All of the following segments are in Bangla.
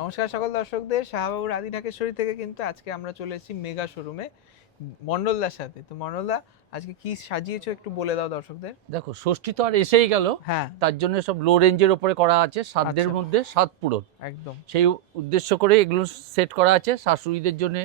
নমস্কার সকল দর্শকদের, শাহবাবুর আদি ঢাকেশ্বরী থেকে কিন্তু আজকে আমরা চলে এসেছি মেগা শোরুমে মন্ডলদার সাথে। তো মন্ডলদা, আজকে কি সাজিয়েছো একটু বলে দাও দর্শকদের। দেখো, ষষ্ঠী তো আর এসেই গেল। হ্যাঁ, তার জন্য সব লো রেঞ্জের ওপরে করা আছে, সাধ্যের আচ্ছা। মধ্যে স্বাদ পূরণ। একদম সেই উদ্দেশ্য করে এগুলো সেট করা আছে শাশুড়িদের জন্য।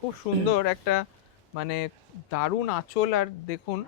খুব সুন্দর একটা মানে দারুণ আঁচল। আর দেখুন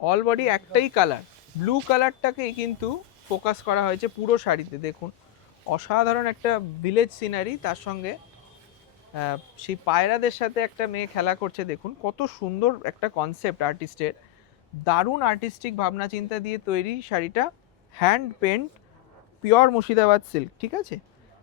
অল বডি একটাই কালার, ব্লু কালারটাকেই কিন্তু ফোকাস করা হয়েছে পুরো শাড়িতে। দেখুন অসাধারণ একটা ভিলেজ সিনারি, তার সঙ্গে সেই পায়রাদের সাথে একটা মেয়ে খেলা করছে। দেখুন কত সুন্দর একটা কনসেপ্ট আর্টিস্টের, দারুণ আর্টিস্টিক ভাবনা চিন্তা দিয়ে তৈরি শাড়িটা। Hand paint, pure Murshidabad silk, ঠিক আছে।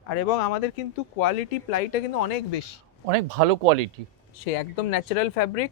আর এবং আমাদের কিন্তু কোয়ালিটি প্লাইটা কিন্তু অনেক বেশি, অনেক ভালো কোয়ালিটি। সে একদম ন্যাচারাল ফ্যাব্রিক,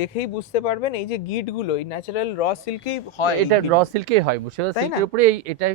দেখেই বুঝতে পারবেন এই যে গিটগুলো এই ন্যাচারাল র সিল্কেই হয়। এটা র সিল্কেই হয়, মুর্শিদাবাদ তাই না? সিল্কের উপরে এটা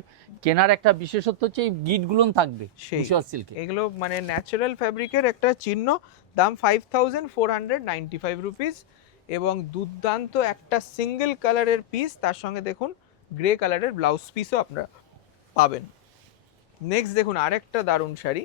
কেনার একটা বিশেষত্ব হচ্ছে এই গিটগুলো থাকবে সেই মুর্শিদাবাদ সিল্কে। এগুলো মানে ন্যাচারাল ফ্যাব্রিকের একটা চিহ্ন। দাম 5495 রুপিস এবং দুর্দান্ত একটা সিঙ্গেল কালারের পিস, তার সঙ্গে দেখুন গ্রে কালারের ব্লাউজ পিসও আপনারা পাবেন। নেক্সট দেখুন আরেকটা দারুণ শাড়ি,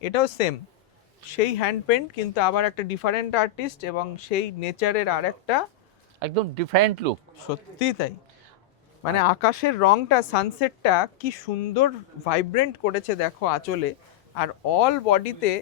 এটাও সেম সেই হ্যান্ড পেন্ট, কিন্তু আবার একটা ডিফারেন্ট আর্টিস্ট এবং সেই নেচারের আরেকটা একদম ডিফারেন্ট লুক। সত্যি তাই, মানে আকাশের রংটা সানসেটটা কি সুন্দর ভাইব্রেন্ট করেছে দেখো আঁচলে। আর অল বডিতে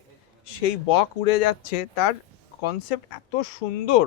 সেই বক উড়ে যাচ্ছে, তার কনসেপ্ট এত সুন্দর,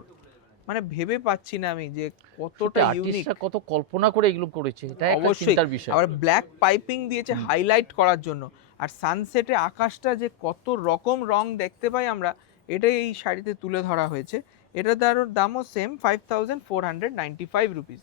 মানে ভেবে পাচ্ছি না আমি যে কতটা ইউনিক। আর্টিস্টরা কত কল্পনা করে এগুলো করেছে, এটা একটা অবশ্যই, চিন্তার বিষয়। আবার ব্ল্যাক পাইপিং দিয়েছে হাইলাইট করার জন্য। আর সানসেটে আকাশটা যে কত রকম রং দেখতে পাই আমরা, এটাই এই শাড়িতে তুলে ধরা হয়েছে। এটার দামও same 5495 rupees,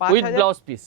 with blouse piece.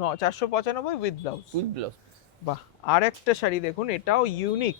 495 with blouse. With blouse. বাহ, আর একটা শাড়ি দেখুন, এটাও ইউনিক,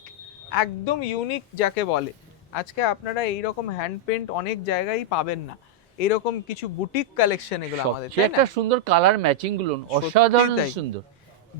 একদম ইউনিক যাকে বলে। আজকে আপনারা এইরকম হ্যান্ড পেন্ট অনেক জায়গায় পাবেন না, এরকম কিছু বুটিক কালেকশন এগুলো আমাদের, সে একটা সুন্দর কালার ম্যাচিং গুলো অসাধারণ সুন্দর।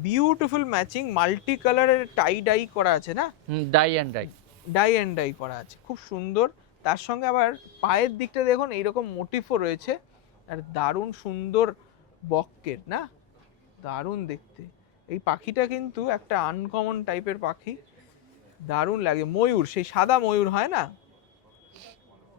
বিউটিফুল ম্যাচিং, মাল্টি কালারের টাই ডাই করা আছে না, die and dye, die and dye করা আছে, খুব সুন্দর। তার সঙ্গে আবার পায়ের দিকটা দেখুন এইরকম মোটিফও রয়েছে, আর দারুণ সুন্দর বক্কের না, দারুণ দেখতে। এই পাখিটা কিন্তু একটা আনকমন টাইপের পাখি, দারুণ লাগে। ময়ূর, সেই সাদা ময়ূর হয় না,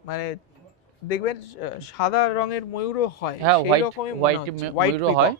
মানে দেখবেন সাদা রঙের ময়ূরও হয়, হ্যাঁ, সেই রকমই হোয়াইট ময়ূরও হয়।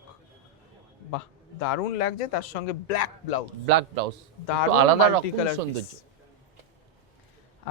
বাহ, দারুণ লাগছে। তার সঙ্গে ব্ল্যাক ব্লাউজ, দারুণ আলাদা মাল্টি রকম কালার সৌন্দর্য।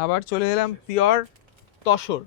আবার চলে এলাম পিওর তসর।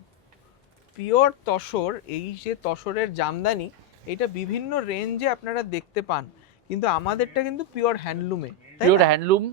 পিওর তসর, এই যে তসরের জামদানি, এটা বিভিন্ন রেঞ্জে আপনারা দেখতে পান, কিন্তু আমাদেরটা কিন্তু পিওর হ্যান্ডলুমে। পিওর হ্যান্ডলুম,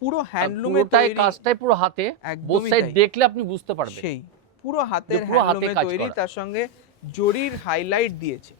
পুরো হ্যান্ডলুমে পুরোটাই কাজটাই পুরো হাতে, বোথ একদমই সাইড তাই। দেখলে আপনি বুঝতে পারবেন সেই পুরো হাতের পুরো হাতে হ্যান্ডলুমে কাজ তৈরি, করা। তার সঙ্গে জরির হাইলাইট দিয়েছে।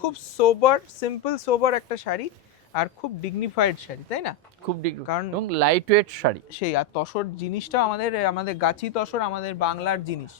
খুব সোবার, সিম্পল সোবার একটা শাড়ি, আর খুব ডিগনিফাইড শাড়ি, তাই না? খুব কারণ এবং লাইট ওয়েট শাড়ি। সেই আর তসর জিনিসটা আমাদের আমাদের গাছি তসর আমাদের বাংলার জিনিস,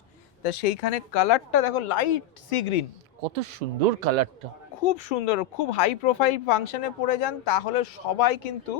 তা সেইখানে কালারটা দেখো লাইট সি গ্রিন, কত সুন্দর কালারটা, খুব সুন্দর। খুব হাই প্রোফাইল ফাংশনে পরে যান তাহলে সবাই কিন্তু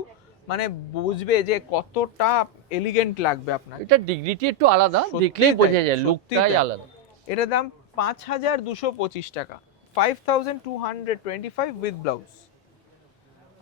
মানে বুঝবে যে কতটা এলিগেন্ট লাগবে আপনার। এটা ডিগনিটি একটু আলাদা, সত্যি দেখলেই তাই, বোঝা যায় সত্যি লুকটাই তাই। আলাদা। এটার দাম 5225 টাকা, 5225 উইথ ব্লাউজ।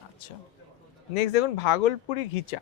আচ্ছা, নেক্সট দেখুন ভাগলপুরি ঘিচা।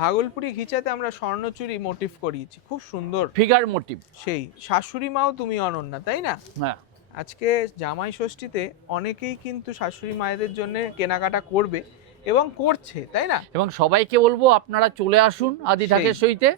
ভাগলপুরি ঘিচাতে আমরা স্বর্ণচুরি মোটিভ করিয়েছি, খুব সুন্দর ফিগার মোটিভ। সেই শাশুড়ি মাও তুমি অনন্যা, তাই না? হ্যাঁ, আজকে জামাই ষষ্ঠীতে অনেকেই কিন্তু শাশুড়ি মায়েদের জন্য কেনাকাটা করবে এবং করছে, তাই না? এবং সবাইকে বলবো আপনারা চলে আসুন আদি সেই। ঢাকেশ্বরীতে।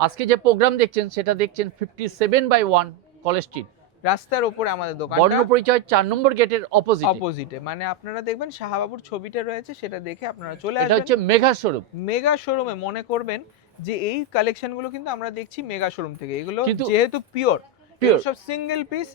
আজকে যে প্রোগ্রাম দেখছেন সেটা দেখছেন 57/1 কলেজ স্ট্রিট, রাস্তার ওপরে আমাদের দোকান, বর্ণ পরিচয় 4 নম্বর গেটের অপোজিটে। মানে আপনারা দেখবেন শাহবাবুর ছবিটা রয়েছে, সেটা দেখে আপনারা চলে এটা আসবেন। হচ্ছে মেঘা শোরুম। মেগা শোরুমে মনে করবেন যে এই কালেকশনগুলো কিন্তু আমরা দেখছি মেগা শোরুম থেকে, এগুলো কিন্তু যেহেতু পিওর Pure। সব সিঙ্গেল পিস,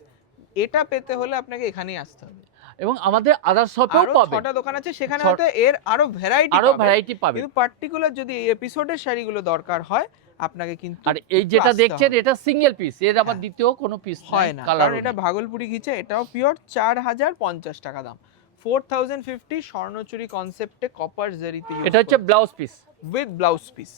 এটা পেতে হলে আপনাকে এখানেই আসতে হবে। এবং আমাদের আদার শপেও আরো পাবেন, 6টা দোকান আছে, সেখানে হয়তো এর আরো ভ্যারাইটি পাবেন। কিন্তু পার্টিকুলার যদি এই এপিসোডের শাড়িগুলো দরকার হয় আপনাকে কিন্তু আর এই একটু যেটা আসতে দেখছেন হবে। এটা সিঙ্গেল পিস, এর আবার হ্যাঁ। দ্বিতীয় কোনো পিস হয় না, কারণ এটা ভাগলপুরি ঘিচে, এটাও পিওর, 4050 টাকা দাম। 4050 স্বর্ণচুরি কনসেপ্টে কপার জারিতে, এটা হচ্ছে blouse piece with blouse piece,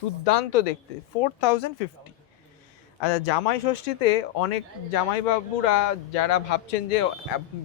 দুর্দান্ত দেখতে। 4050। আচ্ছা, জামাই ষষ্ঠীতে অনেক জামাইবাবুরা যারা ভাবছেন যে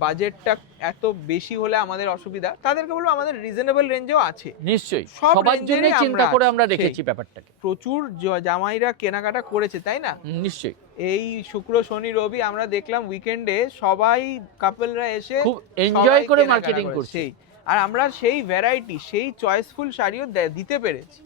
বাজেটটা এত বেশি হলে আমাদের অসুবিধা, তাদেরকে বলবো আমাদের রিজনেবল রেঞ্জেও আছে। নিশ্চয়ই সব সবার range জন্য এরই চিন্তা আমরা করে আছি। আমরা সেই। রেখেছি ব্যাপারটাকে। প্রচুর জামাইরা কেনাকাটা করেছে, তাই না? নিশ্চয়ই এই শুক্র শনি রবি আমরা দেখলাম উইকেন্ডে সবাই কাপলরা এসে খুব এনজয় সবাই করে কেনাকাটা মার্কেটিং করেছে। করছে। সেই। আর আমরা সেই ভ্যারাইটি, সেই চয়েসফুল শাড়িও দিতে পেরেছি।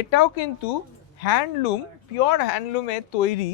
এটাও কিন্তু হ্যান্ডলুম, পিওর হ্যান্ডলুমে তৈরি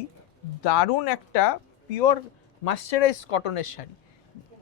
দারুণ একটা পিওর মার্সারাইজ কটনের শাড়ি।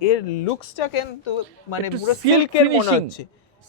এর লুকসটা কিন্তু মানে একটু পুরো silk সিল্কের মনে finishing, হচ্ছে।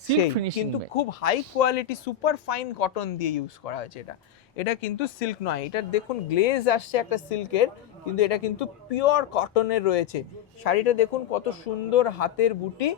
silk সেই, finishing কিন্তু में। খুব high quality super fine cotton দিয়ে ইউজ করা হয়েছে এটা। এটা কিন্তু সিল্ক নয়, এটা দেখুন গ্লেজ আসছে একটা সিল্কের, কিন্তু এটা কিন্তু পিওর কটনের রয়েছে। শাড়িটা দেখুন কত সুন্দর হাতের বুটি,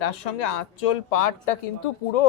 তার সঙ্গে আঁচল পাটটা কিন্তু পুরো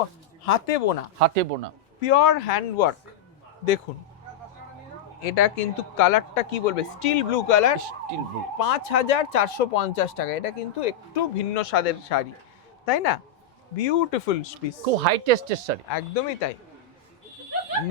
হাতে বোনা, হাতে বোনা পিওর হ্যান্ডওয়ার্ক। দেখুন এটা কিন্তু কালারটা কি বলবে, steel blue colour, steel blue. 5450 টাকা। এটা কিন্তু একটু ভিন্ন স্বাদের শাড়ি, তাই না? বিউটিফুল পিস, খুব হাই টেস্টের শাড়ি। একদমই তাই।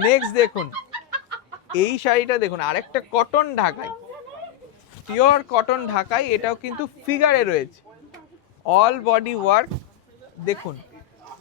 নেক্সট দেখুন এই শাড়িটা দেখুন, আরেকটা কটন ঢাকাই, পিওর কটন ঢাকাই। এটাও কিন্তু ফিগারে রয়েছে, অল বডি ওয়ার্ক দেখুন,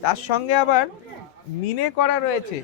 তার সঙ্গে আবার মিনে করা রয়েছে।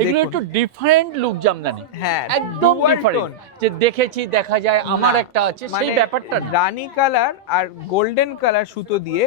এগুলো দেখুন। একটু ডিফারেন্ট লুক জামদানি, হ্যাঁ, একদম dual ডিফারেন্ট, tone। যে দেখেছি দেখা যায় আমার না, একটা আছে মানে সেই ব্যাপারটা না। রানী কালার আর গোল্ডেন কালার সুতো দিয়ে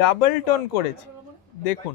ডাবল টোন করেছে, দেখুন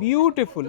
বিউটিফুল।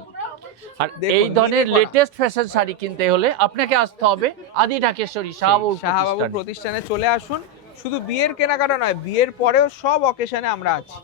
আর দেখুন, এই ধরনের মিনে করা। লেটেস্ট ফ্যাশন শাড়ি কিনতে হলে আপনাকে আসতে হবে আদি ঢাকেশ্বরী শাহবাবুর শাহবাবু প্রতিষ্ঠানে। প্রতিষ্ঠানে চলে আসুন। শুধু বিয়ের কেনাকাটা নয়, বিয়ের পরেও সব অকেশনে আমরা আছি,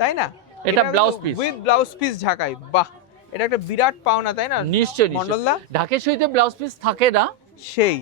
তাই না? এটা blouse piece with blouse piece ঢাকাই, বাহ, এটা একটা বিরাট পাওনা, তাই না নিশ্চয়ই মন্ডলদা? নিশ্চয়ই। ঢাকেশ্বরীতে ব্লাউজ পিস থাকে না। সেই,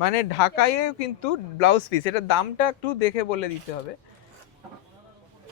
মানে ঢাকাইয়েও কিন্তু ব্লাউজ পিস, এটা দামটা একটু দেখে বলে দিতে হবে।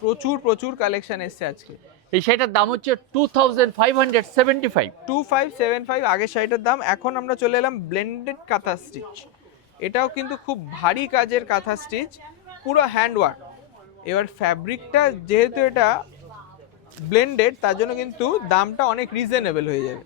প্রচুর প্রচুর কালেকশন এসছে আজকে। এই শাড়িটার দাম হচ্ছে 2575। 2575 আগের শাড়িটার দাম। এখন আমরা চলে এলাম ব্লেন্ডেড কাঁথা স্টিচ। এটাও কিন্তু খুব ভারী কাজের কাঁথা স্টিচ, পুরো হ্যান্ডওয়ার্ক। এবার ফ্যাব্রিকটা যেহেতু এটা ব্লেন্ডেড, তার জন্য কিন্তু দামটা অনেক রিজনেবল হয়ে যাবে,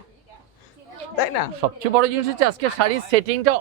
তাই না? সবচেয়ে বড় জিনিস হচ্ছে আজকে শাড়ির সেটিংটা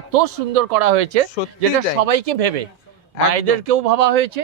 এত সুন্দর করা হয়েছে, সত্যিই যেটা তাই। সবাইকে ভেবে মায়েদেরকেও ভাবা হয়েছে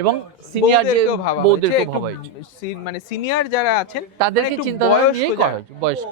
এবং সিনিয়র যে বউদেরকেও ভাবা হয়েছে, বউদেরকেও একটু ভাবা হয়েছে, মানে সিনিয়র যারা আছেন তাদেরকে মানে একটু চিন্তাধারা বয়স্ক নিয়েই করা যারা, হয়েছে, বয়স্ক।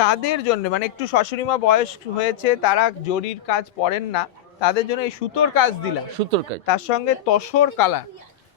তাদের জন্য, মানে একটু শাশুড়িমা বয়স হয়েছে, তারা জরির কাজ পড়েন না, তাদের জন্য এই সুতোর কাজ দিলাম, সুতোর কাজ। তার সঙ্গে তসর কালার,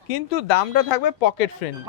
কিন্তু দামটা থাকবে পকেট ফ্রেন্ডলি।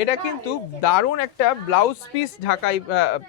এটা কিন্তু দারুণ একটা ব্লাউজ পিস ঢাকাই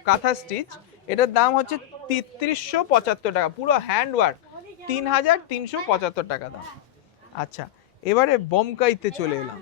কাঁথা স্টিচ। এটার দাম হচ্ছে 3375 টাকা, পুরো হ্যান্ড ওয়ার্ক, 3375 টাকা দাম। আচ্ছা, এবারে বমকাইতে চলে এলাম।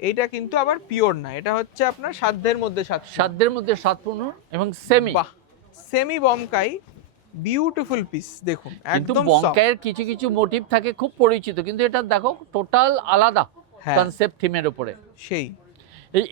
এইটা কিন্তু আবার পিওর না, এটা হচ্ছে আপনার সাধ্যের মধ্যে সাধ্যের মধ্যে সাতপূর্ণ এবং সেমি। বাহ, সেমি বমকাই, বিউটিফুল পিস দেখুন, কিন্তু একদম soft। বঙ্কায়ের কিছু কিছু মোটিভ থাকে খুব পরিচিত, কিন্তু এটা দেখো টোটাল আলাদা হ্যাঁ। কনসেপ্ট থিমের উপরে। সেই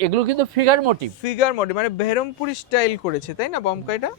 এগুলো কিন্তু ফিগার মোটিভ। ফিগার মোটিভ, মানে বেহরমপুরি স্টাইল করেছে, তাই না বমকাইটা?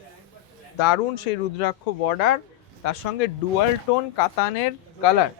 দারুণ সেই রুদ্রাক্ষ বর্ডার, তার সঙ্গে ডুয়াল টোন কাতানের কালার,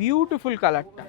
বিউটিফুল কালারটা,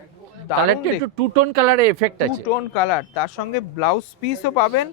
কালারটা একটু টু টোন কালারের এফেক্ট টু আছে। টোন কালার, তার সঙ্গে ব্লাউজ পিসও পাবেন।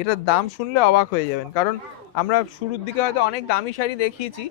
এটার দাম শুনলে অবাক হয়ে যাবেন, কারণ আমরা শুরুর দিকে হয়তো অনেক দামি শাড়ি দেখিয়েছি,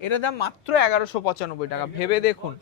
এটার দাম মাত্র 1195 টাকা। ভেবে দেখুন,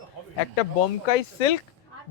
একটা বমকাই সিল্ক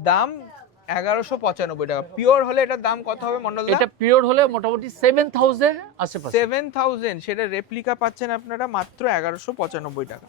দাম 1195 টাকা। পিওর হলে এটার দাম কত হবে মন্ডল? এটা পিওর হলে মোটামুটি 7000 আশেপাশে। 7000, সেটা রেপ্লিকা পাচ্ছেন আপনারা মাত্র 1195 টাকা।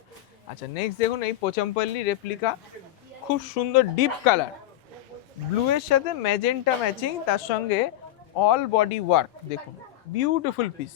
আচ্ছা, নেক্সট দেখুন এই পোচামপল্লি রেপ্লিকা, খুব সুন্দর ডিপ কালার, ব্লু এর সাথে ম্যাজেন্টা ম্যাচিং, তার সঙ্গে অল বডি ওয়ার্ক, দেখুন বিউটিফুল পিস।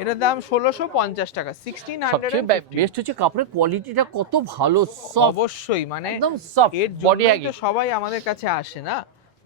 এটার দাম 1650 টাকা, সবচেয়ে 1650। বেস্ট হচ্ছে কাপড়ের কোয়ালিটিটা কত ভালো, সফট, অবশ্যই, মানে একদম সফট, এর বডি জন্যই আগে। তো সবাই আমাদের কাছে আসে না,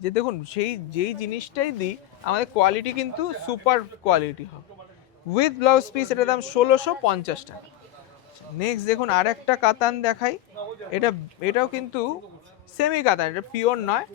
যে দেখুন যেই জিনিসটাই দিই আমাদের কোয়ালিটি কিন্তু সুপার কোয়ালিটি হবে। উইথ ব্লাউজ পিস এটার দাম 1650 টাকা। নেক্সট দেখুন আর একটা কাতান দেখাই, এটাও কিন্তু সেমি কাতান, এটা পিওর নয়।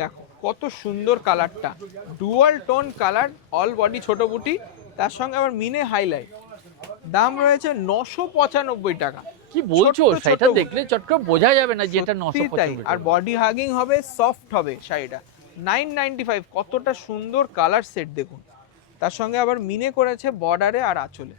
দেখো কত সুন্দর কালারটা, dual tone colour, all body ছোট বুটি, তার সঙ্গে আবার মিনে হাইলাইট। দাম রয়েছে 995 টাকা। কি বলছো, ছোট্ট ছোট শাড়িটা বুটি। দেখলে চট করে বোঝা যাবে না যে এটা সত্যি তাই, 995 আর বডি হাগিং হবে, সফট হবে শাড়িটা। 995, কতটা সুন্দর কালার সেট দেখুন, তার সঙ্গে আবার মিনে করেছে বর্ডারে আর আঁচলে।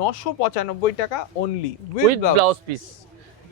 995 টাকা only with with blouse blouse. Piece.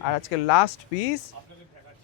আর আজকে লাস্ট পিস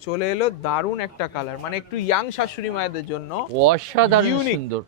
চলে এলো, দারুণ একটা কালার, মানে একটু ইয়াং শাশুড়ি মায়েদের জন্য অসাধারণ Unique। সুন্দর।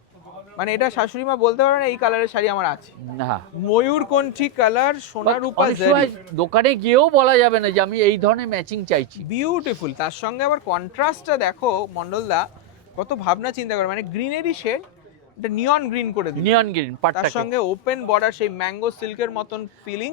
মানে এটা শাশুড়ি মা বলতে পারে না এই কালারের শাড়ি আমার আছে। হ্যাঁ, ময়ূরকণ্ঠী কালার, সোনা But রূপা অনেক সময় জারি, দোকানে গিয়েও বলা যাবে না যে আমি এই ধরনের ম্যাচিং চাইছি। বিউটিফুল। তার সঙ্গে আবার কন্ট্রাস্টটা দেখো মন্ডলদা, কত ভাবনা চিন্তা করে, মানে গ্রিনেরই শেড, এটা নিয়ন গ্রিন করে দিল, নিয়ন গ্রিন তার পাটটাকে। সঙ্গে ওপেন বর্ডার, সেই ম্যাঙ্গো সিল্কের মতন ফিলিং,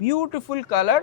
বিউটিফুল কালার,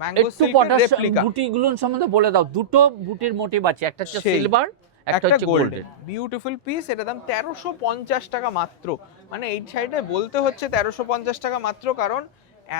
ম্যাঙ্গো একটু সিল্কের পটাশ রেপ্লিকা, বুটিগুলো সম্বন্ধে বলে দাও। দুটো বুটির মোটিভ আছে, একটা হচ্ছে সেই। সিলভার, একটা একটা হচ্ছে গোল্ডেন, গোল্ডেন। Beautiful piece. এটা দাম 1350 টাকা মাত্র। মানে এই শাড়িটা বলতে হচ্ছে 1350 টাকা মাত্র, কারণ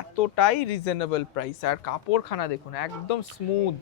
এতটাই রিজনেবল প্রাইস। আর কাপড়খানা দেখুন, একদম স্মুথ,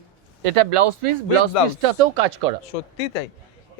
এটা ব্লাউজ পিস, ব্লাউজ blouse। পিসটাতেও কাজ করা। সত্যি তাই।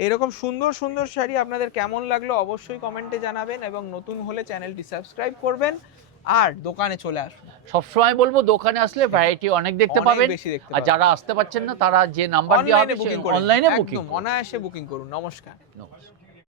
এরকম সুন্দর সুন্দর শাড়ি আপনাদের কেমন লাগলো অবশ্যই কমেন্টে জানাবেন, এবং নতুন হলে চ্যানেলটি সাবস্ক্রাইব করবেন আর দোকানে চলে আসুন। সবসময় বলবো দোকানে আসলে ভ্যারাইটি অনেক দেখতে অনেক পাবেন। বেশি দেখতে আর পাবেন। যারা আসতে পারছেন না তারা যে নাম্বার দেওয়া হবে অনলাইনে বুকিং করুন, অনলাইনে একদম বুকিং অনায়াসে বুকিং করুন। নমস্কার। নমস্কার।